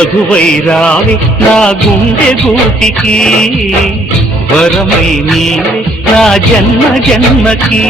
వధువై రావి నా గుండె గూటికి వరమై నీవే నా జన్మ జన్మకి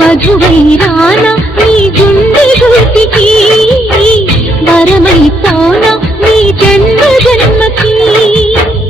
వధువై రానా నీ గుండె గూటికి వరమై పోనా నీ జన్మ జన్మకి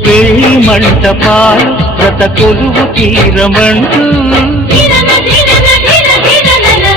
పెళ్లి మంటపాలు గత కొలువు తీరమంటూ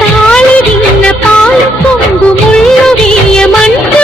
తాళి విన్న పాలు పొంగు ముళ్ళు వేయమంటూ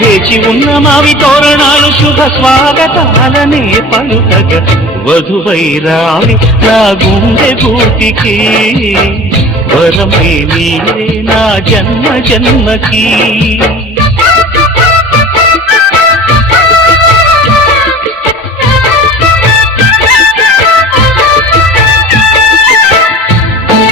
వేచి ఉన్న మావి తోరణాలు శుభ స్వాగతాలనే పలుకగ వధువై రావి నా గుండె గూటికి వరమై నీవే నా జన్మ జన్మకి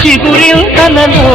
చిగురింతలలో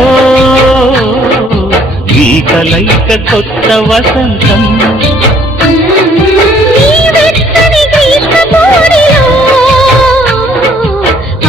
ఈ కలయిక కొత్త వసంతం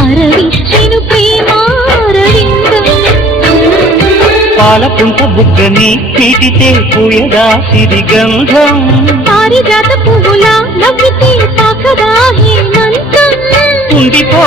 అరవిచ్చెను ప్రేమారవిందం పాలపుంట బుగ్గని పీటితే పూయదా సిరిగంధం పారిజాత పువ్వులా నవ్వితే పాకదా హేమంతం ఉండిపో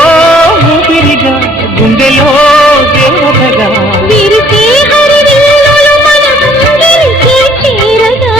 ఊపిరిగా గుండెలో దేవతగా విరిసే హరివిల్లులు మన ముంగిలికి చేరగా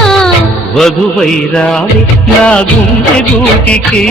వధువై రావి నా గుండె గూటికి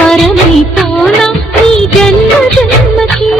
వరమై పోనా నీ జన్మ జన్మకి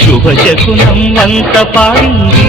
శుభశకునం వంత పాడింది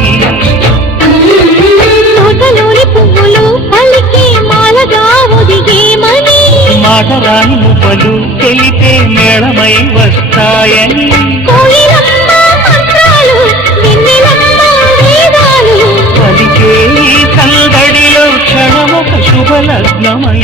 తోటలోని పువ్వులు పలికే మాలగా ఒదిగేమని మాటరాని మువ్వలు తెలిపే మేళమై వస్తాయని కోయిలమ్మ మంత్రాలు వెన్నెలమ్మ వేదాలు పలికే ఈ సందడిలో క్షణమొక శుభలగ్నమై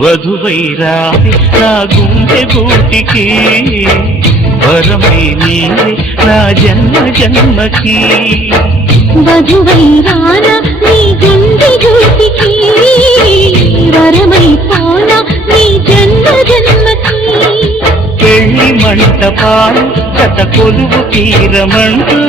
వధువై రావి నా గుండె గూటికి వరమై నీవే నా జన్మ జన్మకి వధువై రానా నీ గుండె గూటికి వరమై పోనా నీ జన్మ జన్మకి పెళ్లి మంటపాలు గత కొలువు తీరమంటూ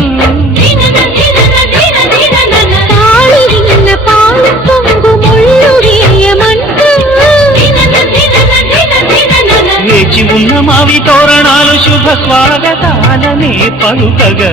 తాళి విన్న పాలు పొంగు ముళ్ళు వేయమంటూ వేచి ఉన్న మావి తోరణాలు శుభ స్వాగతాలనే పలుకగా